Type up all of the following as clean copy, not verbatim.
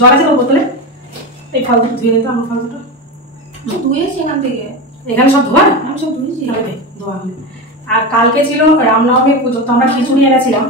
জল আছে তো বোতলে? এই ফাল দুটো ধুয়ে দিতে, আমার ফাল দুটো ধুয়েছি এখান থেকে। এখানে সব ধোয়া? আমি সব ধুয়েছি। ধোয়া হলে। আর কালকে ছিল রামনবমী পুজো, তো আমরা খিচুড়ি এনেছিলাম,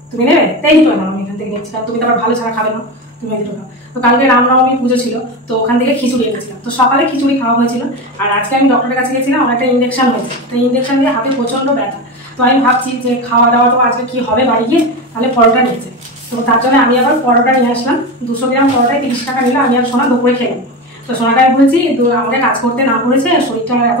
তুমি নেবে? তাই তো আমি এখান থেকে নিয়েছিলাম, তুমি তো আবার ভালো ছাড়া খাবে না, তুমি এই দুটো খাও। তো কালকে রামনবমী পুজো ছিল, তো ওখান থেকে খিচুড়ি এনেছিলাম। তো সকালে খিচুড়ি খাওয়া হয়েছিল, আর আজকে আমি ডক্টরের কাছে গেছিলাম, আমার একটা ইঞ্জেকশন হয়েছে। তো ইঞ্জেকশন দিয়ে হাতে প্রচন্ড ব্যথা। তো আমি ভাবছি যে খাওয়া দাওয়া তো আজকে কি হবে বাড়ি গিয়ে, তাহলে পরোটা নিয়েছে। তো তার জন্য আমি আবার পরোটা নিয়ে আসলাম, 200 গ্রাম পরোটায় 30 টাকা নিলাম। আমি আর সোনা দুপুরে খেলাম। তো সোনাকে আমি বলেছি আমাকে কাজ করতে না করেছে, শরীরটা আমার এত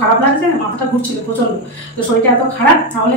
খারাপ লাগছে, মাথাটা ঘুরছিল প্রচন্ড, তো শরীরটা এত খারাপ, তাহলে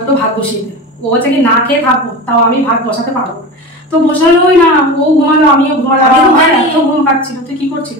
দুটো ভাত বসিয়ে দেয়। ও হচ্ছে কি না খেয়ে থাকবো, তাও আমি ভাত বসাতে পারবো না। তো বসালোই না, ও ঘুমালো, আমিও ঘুমালাম, এত ঘুম পাচ্ছিল। তুই কি করছিস?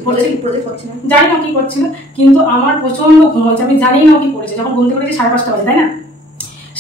জানি না কি করছিল, কিন্তু আমার প্রচন্ড ঘুম হচ্ছে, আমি জানি না কি করেছে। যখন ঘুম থেকে উঠেছি 5:30 বাজে, তাই না?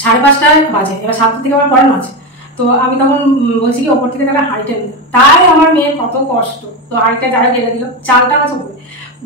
5:30 বাজে, এবার 7টার থেকে আবার পড়ানো আছে। তো আমি তখন বলছি কি ওপর থেকে তাহলে হাঁড়িটা নিতে, তাই আমার মেয়ের কত কষ্ট। তো হাঁড়িটা যারা ঢেলে দিল, চালটা আমার উপরে,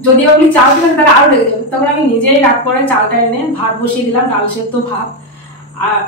যদি আমি চাল দিলাম তাহলে আরো ঢেলে দেবে। তখন আমি নিজেই রাগ করে চালটা এনে ভাত বসিয়ে দিলাম, ডাল সেদ্ধ ভাত,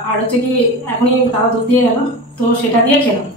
আর হচ্ছে কি এখনই দাদা দুধ দিয়ে গেল, তো সেটা দিয়ে খেলাম।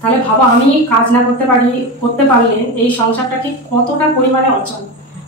তাহলে ভাবো আমি কাজ না করতে পারলে এই সংসারটা ঠিক কতটা পরিমাণে অচল,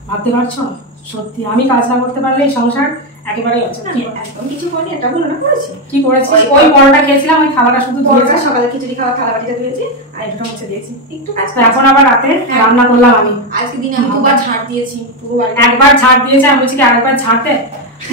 ভাবতে পারছো? সত্যি আমি কাজ না করতে পারলে এই সংসার একেবারেই অচল। একদম কিছু করিনি, একটা ভুল না করেছি। কি করেছি? ওই পরোটা খেয়েছিলাম, ওই থালাটা শুধু ধরেছি, সকালে খিচুড়ি খাওয়া থালা বাটিটা ধুয়েছি আর একটু মুছে দিয়েছি একটু কাজ। এখন আবার রাতে রান্না করলাম আমি। আজকে দিনে আমি 2বার ঝাড় দিয়েছি পুরো বাড়ি। একবার ঝাড় দিয়েছি, আমি বলছি কি আরেকবার ঝাড়তে,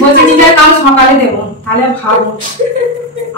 বলছি নিজের কাজ সকালে দেবো, তাহলে ভাবো।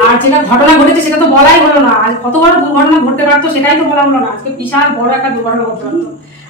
আর যেটা ঘটনা ঘটেছে সেটা তো বলাই হলো না, আজ কত বড় দুর্ঘটনা ঘটতে পারতো সেটাই তো বলা হলো না। আজকে বিশাল বড় একটা দুর্ঘটনা ঘটতে পারতো।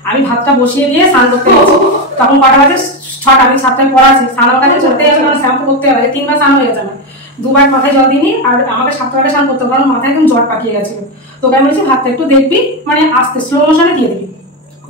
আমি ভাতটা বসিয়ে দিয়ে স্নান করতে গেছি, তখন কটা বাজে? 6টা। আমি 7টায় পড়া আছে, স্নান আমার কাছে করতে গেছে, মানে শ্যাম্পু করতে হবে, 3বার স্নান হয়ে গেছে আমার, 2বার মাথায় জল দিইনি। আর আমাকে 7টা আগে স্নান করতে হবে, কারণ মাথায় একদম জ্বর পাকিয়ে গেছিল। তোকে আমি বলছি ভাতটা একটু দেখবি, মানে আস্তে স্লো মোশনে দিয়ে দিবি।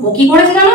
ও কি করেছে জানো?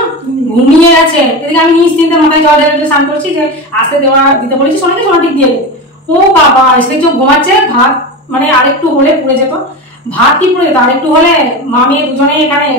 ঘুমিয়ে গেছে। এদিকে আমি নিশ্চিন্তে মাথায় জল ঢেলে স্নান করছি, যে আস্তে দিতে বলেছি সোনাকে, সোনা ঠিক দিয়ে দেবে। ও বাবা, এসে চোখ ঘুমাচ্ছে, ভাত মানে আরেকটু হলে পুড়ে যেত, ভাত কি পুড়ে যেত, আরেকটু হলে মা মেয়ে দুজনেই এখানে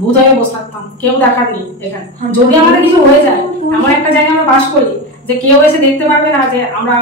ভূত হয়ে বসে থাকতাম, কেউ দেখার নেই এখানে। যদি আমাদের কিছু হয়ে যায়, এমন একটা জায়গায় আমরা বাস করি যে কেউ এসে দেখতে পারবে না যে আমরা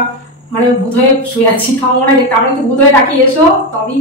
মানে ভূত হয়ে শুয়ে আছি, মনে হয় দেখতে আমরা কিন্তু ভূত হয়ে ডাকি এসো, তবেই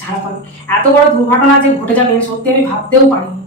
ছাড়া পাবে। এত বড় দুর্ঘটনা যে ঘটে যাবে সত্যি আমি ভাবতেও পারিনি।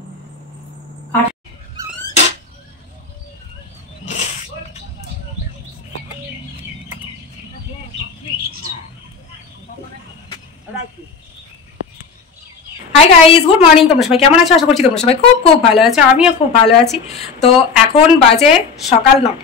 Hi guys, good morning. তোমরা সবাই কেমন আছো? আশা করছি তোমরা সবাই খুব খুব ভালো আছো, আমিও খুব ভালো আছি। তো এখন বাজে সকাল 9।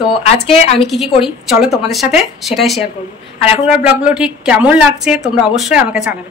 তো আজকে আমি কি করি চলো তোমাদের সাথে সেটাই শেয়ার করবো। আর এখনকার ব্লগগুলো ঠিক কেমন লাগছে তোমরা অবশ্যই আমাকে জানাবে।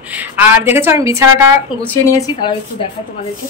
আর দেখেছো আমি বিছানাটা গুছিয়ে নিয়েছি, তারা একটু দেখায় তোমাদেরকে।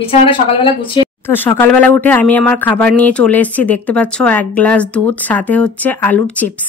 বিছানাটা সকালবেলা গুছিয়ে, তো সকালবেলা উঠে আমি আমার খাবার নিয়ে চলে এসেছি। দেখতে পাচ্ছ 1 গ্লাস দুধ, সাথে হচ্ছে আলুর চিপস।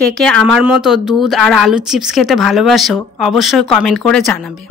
কে কে আমার মতো দুধ আর আলুর চিপস খেতে ভালোবাসো অবশ্যই কমেন্ট করে জানাবে।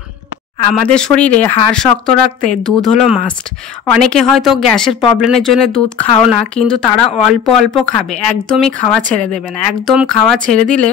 আমাদের শরীরে হাড় শক্ত রাখতে দুধ হলো মাস্ট। অনেকে হয়তো গ্যাসের প্রবলেমের জন্য দুধ খাও না, কিন্তু তারা অল্প অল্প খাবে, একদমই খাওয়া ছেড়ে দেবে না। একদম খাওয়া ছেড়ে দিলে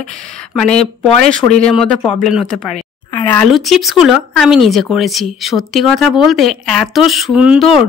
মানে পরে শরীরের মধ্যে প্রবলেম হতে পারে। আর আলুর চিপসগুলো আমি নিজে করেছি। সত্যি কথা বলতে এত সুন্দর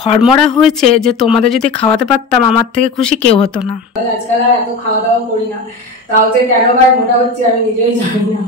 খড়মড়া হয়েছে যে তোমাদের যদি খাওয়াতে পারতাম আমার থেকে খুশি কেউ হতো না। আজকাল আর এত খাওয়া দাওয়া করি না, তাও যে কেন ভাই মোটা হচ্ছে আমি নিজেই জানি না,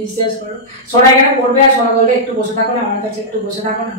বিশ্বাস করো। সোনা এখানে পড়বে আর সোনা বলবে একটু বসে থাকো না, আমার কাছে একটু বসে থাকো না।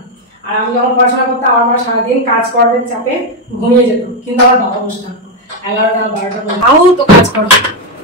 আর আমি যখন পড়াশোনা করতাম আমার মা সারাদিন কাজ করবে চাপে ঘুমিয়ে যেত, কিন্তু আমার বাবা বসে থাকতো 11টা 12টা তাও তো কাজ করো।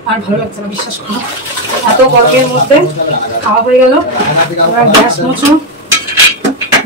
আর ভালো লাগছে না, বিশ্বাস করো। এত গরমের মধ্যে খাওয়া হয়ে গেল, গ্যাস মোছো,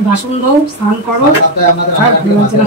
বাসন ধোও, স্নান করো, আর ভালো লাগছে না।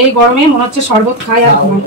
এই গরমে মনে হচ্ছে শরবত খাই আর ঘুমাই,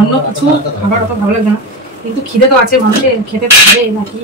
অন্য কিছু খাবার অত ভালো লাগে না। কিন্তু খিদে তো আছে মানুষের, খেতে পারে নাকি।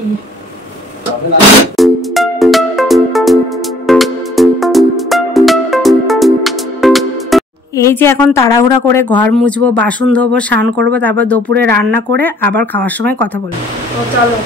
এই যে এখন তাড়াহুড়া করে ঘর মুছবো, বাসন ধোবো, স্নান করবো, তারপর দুপুরে রান্না করে আবার খাওয়ার সময় কথা বলবো। তো চলো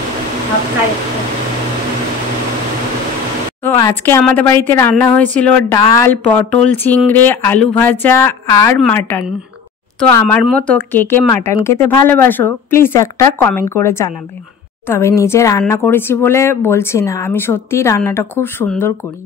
খাই। তো আজকে আমাদের বাড়িতে রান্না হয়েছিল ডাল, পটল, চিংড়ি, আলু ভাজা আর মাটন। তো আমার মতো কে কে মাটন খেতে ভালোবাসো প্লিজ একটা কমেন্ট করে জানাবে। তবে নিজে রান্না করেছি বলে বলছি না, আমি সত্যি রান্নাটা খুব সুন্দর করি।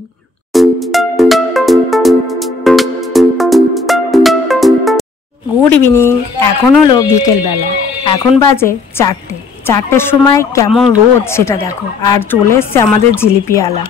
গুড ইভিনিং, এখন হলো বিকেলবেলা, এখন বাজে 4টে। 4টের সময় কেমন রোদ সেটা দেখো। আর চলে এসছে আমাদের জিলিপিওয়ালা।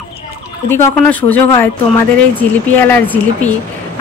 যদি কখনো সুযোগ হয় তোমাদের এই জিলিপিওয়ালার জিলিপি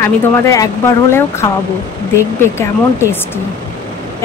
আমি তোমাদের একবার হলেও খাওয়াবো, দেখবে কেমন টেস্টি।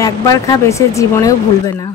একবার খাবে সে জীবনেও ভুলবে না।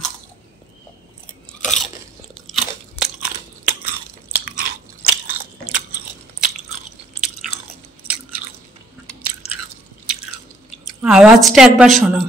আওয়াজটা একবার শোনো।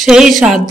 সেই স্বাদ।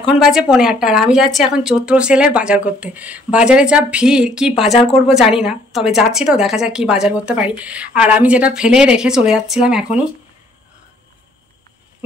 এখন বাজে 8:45 আর আমি যাচ্ছি এখন চৈত্র সেলের বাজার করতে। বাজারে যা ভিড়, কি বাজার করব জানি না, তবে যাচ্ছি তো দেখা যাক কি বাজার করতে পারি। আর আমি যেটা ফেলে রেখে চলে যাচ্ছিলাম এখনই,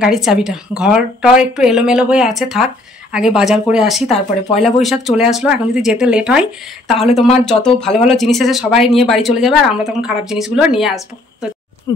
গাড়ির চাবিটা। ঘরটা একটু এলোমেলো হয়ে আছে, থাক আগে বাজার করে আসি, তারপরে পয়লা বৈশাখ চলে আসলো। এখন যদি যেতে লেট হয় তাহলে তোমার যত ভালো ভালো জিনিস আছে সবাই নিয়ে বাড়ি চলে যাবে, আর আমরা তখন খারাপ জিনিসগুলো নিয়ে আসবো। তো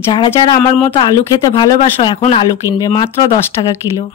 যারা যারা আমার মতো আলু খেতে ভালোবাসো এখন আলু কিনবে, মাত্র 10 টাকা কিলো।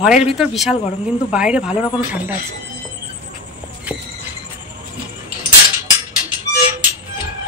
ঘরের ভিতর বিশাল গরম, কিন্তু বাইরে ভালো রকম ঠান্ডা আছে।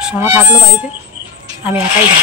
সোনা থাকলো বাড়িতে, আমি একাই যাই।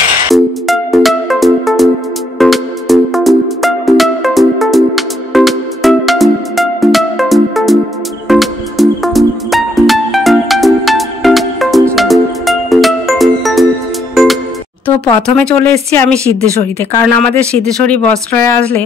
তো প্রথমে চলে এসেছি আমি সিদ্ধেশ্বরীতে, কারণ আমাদের সিদ্ধেশ্বরী বস্ত্রালয়ে আসলে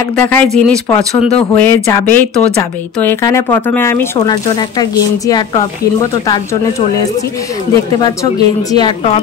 এক দেখায় জিনিস পছন্দ হয়ে যাবেই তো যাবেই। তো এখানে প্রথমে আমি সোনার জন্য একটা গেঞ্জি আর টপ কিনবো, তো তার জন্য চলে এসেছি। দেখতে পাচ্ছ গেঞ্জি আর টপ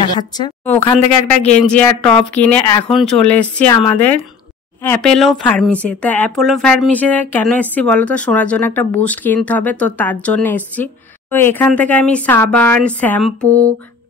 দেখাচ্ছে, তো ওখান থেকে একটা গেঞ্জি আর টপ কিনে এখন চলে এসেছি আমাদের অ্যাপোলো ফার্মেসি। তা অ্যাপোলো ফার্মেসি কেন এসেছি বলো তো? সোনার জন্য একটা বুস্ট কিনতে হবে, তো তার জন্য এসেছি। তো এখান থেকে আমি সাবান, শ্যাম্পু,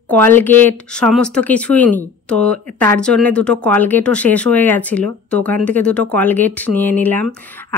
কলগেট সমস্ত কিছুই নিই। তো তার জন্য দুটো কলগেটও শেষ হয়ে গেছিলো, তো ওখান থেকে দুটো কলগেট নিয়ে নিলাম,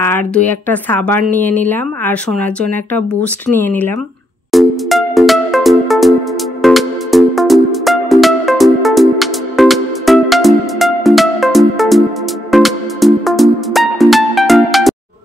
আর 2-1টা সাবান নিয়ে নিলাম, আর সোনার জন্য একটা বুস্ট নিয়ে নিলাম।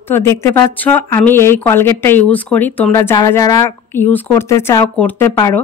তো দেখতে পাচ্ছ আমি এই কলগেটটা ইউজ করি, তোমরা যারা যারা ইউজ করতে চাও করতে পারো।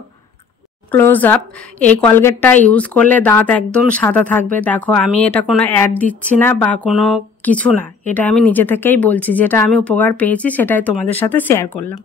ক্লোজ আপ এই কলগেটটা ইউজ করলে দাঁত একদম সাদা থাকবে। দেখো আমি এটা কোনো অ্যাড দিচ্ছি না বা কোনো কিছু না, এটা আমি নিজে থেকেই বলছি, যেটা আমি উপকার পেয়েছি সেটাই তোমাদের সাথে শেয়ার করলাম।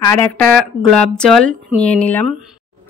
আর একটা গোলাপ জল নিয়ে নিলাম,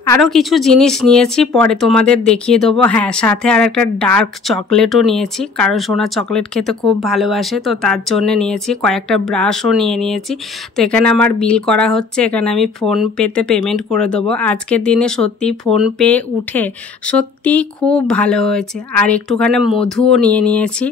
আরও কিছু জিনিস নিয়েছি পরে তোমাদের দেখিয়ে দেবো। হ্যাঁ, সাথে আর একটা ডার্ক চকলেটও নিয়েছি, কারণ সোনা চকলেট খেতে খুব ভালোবাসে, তো তার জন্য নিয়েছি। কয়েকটা ব্রাশও নিয়ে নিয়েছি। তো এখানে আমার বিল করা হচ্ছে, এখানে আমি ফোনপেতে পেমেন্ট করে দেবো। আজকের দিনে সত্যি ফোনপে উঠে সত্যি খুব ভালো হয়েছে। আর একটুখানি মধুও নিয়ে নিয়েছি।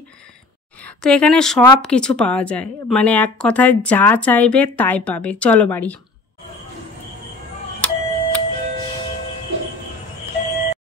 তো এখানে সব কিছু পাওয়া যায়, মানে এক কথায় যা চাইবে তাই পাবে। চলো বাড়ি।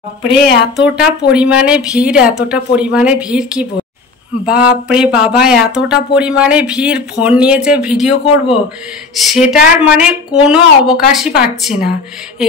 বাপরে এতটা পরিমাণে ভিড় কি বল, বাপরে বাবা এতটা পরিমাণে ভিড়। ফোন নিয়ে যে ভিডিও করব সেটার মানে কোনো অবকাশই পাচ্ছি না।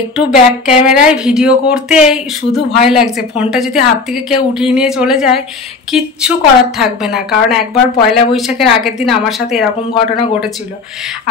একটু ব্যাক ক্যামেরায় ভিডিও করতে শুধু ভয় লাগছে, ফোনটা যদি হাত থেকে কেউ উঠিয়ে নিয়ে চলে যায় কিচ্ছু করার থাকবে না। কারণ একবার পয়লা বৈশাখের আগের দিন আমার সাথে এরকম ঘটনা ঘটেছিল।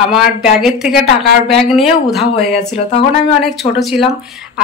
আমার ব্যাগের থেকে টাকার ব্যাগ নিয়ে উধাও হয়ে গেছিলো। তখন আমি অনেক ছোট ছিলাম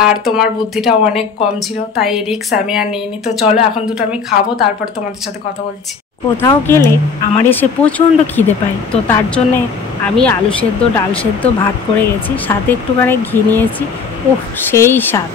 আর তোমার বুদ্ধিটাও অনেক কম ছিল, তাই রিস্ক আমি আর নিইনি। তো চলো এখন দুটো আমি খাবো, তারপর তোমাদের সাথে কথা বলছি। কোথাও গেলে আমার এসে প্রচণ্ড খিদে পায়, তো তার জন্যে আমি আলু সেদ্ধ, ডাল সেদ্ধ, ভাত করে গেছি, সাথে একটুখানি ঘি নিয়েছি। ওহ সেই স্বাদ।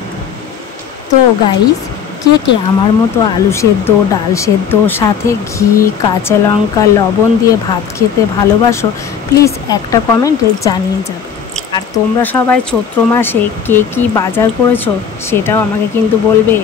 তো গাইস, কে কে আমার মতো আলু সেদ্ধ, ডাল সেদ্ধ, সাথে ঘি, কাঁচা লঙ্কা, লবণ দিয়ে ভাত খেতে ভালোবাসো? প্লিজ একটা কমেন্টে জানিয়ে যাবে। আর তোমরা সবাই চৈত্র মাসে কে কী বাজার করেছো সেটাও আমাকে কিন্তু বলবে।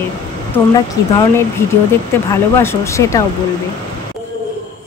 তোমরা কী ধরনের ভিডিও দেখতে ভালোবাসো সেটাও বলবে।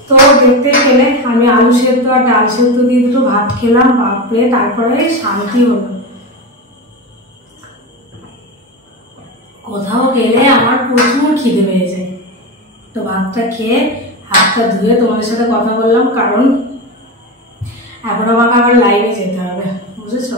তো দেখতে গেলে আমি আলু সেদ্ধ আর ডাল সেদ্ধ দিয়ে দুটো ভাত খেলাম, বাপরে তারপরে শান্তি হলো। কোথাও গেলে আমার প্রচুর খিদে পেয়ে যায়। তো ভাতটা খেয়ে হাতটা ধুয়ে তোমাদের সাথে কথা বললাম, কারণ এখন আমাকে আবার লাইনে যেতে হবে, বুঝেছো?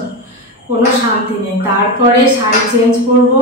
কোনো শান্তি নেই। তারপরে শাড়ি চেঞ্জ করবো,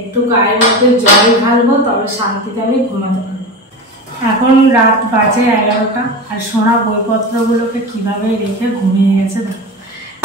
একটু গায়ের মধ্যে জল ঢালবো, তবে শান্তিতে আমি ঘুমাতে পারবো। এখন রাত বাজে 11টা আর সোনা বইপত্রগুলোকে কিভাবে রেখে ঘুমিয়ে গেছে দেখো।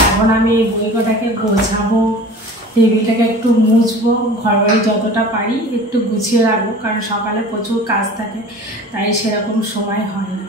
এখন আমি এই বই কটাকে গোছাবো, টেবিলটাকে একটু মুছবো, ঘর বাড়ি যতটা পারি একটু গুছিয়ে রাখবো, কারণ সকালে প্রচুর কাজ থাকে, তাই সেরকম সময় হয় না।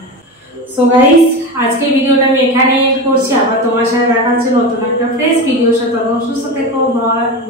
সো গাইস, আজকে ভিডিওটা আমি এখানে এন্ড করছি। আবার তোমার সাথে দেখা হচ্ছে নতুন একটা ফ্রেশ ভিডিওর সাথে। তোমরা সুস্থ থেকো,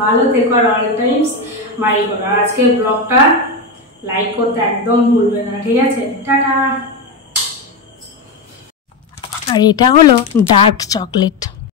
ভালো থেকো আর অল টাইমস স্মাইল করো। আর আজকের ব্লগটা লাইক করতে একদম ভুলবে না, ঠিক আছে? টাটা। আর এটা হলো ডার্ক চকলেট।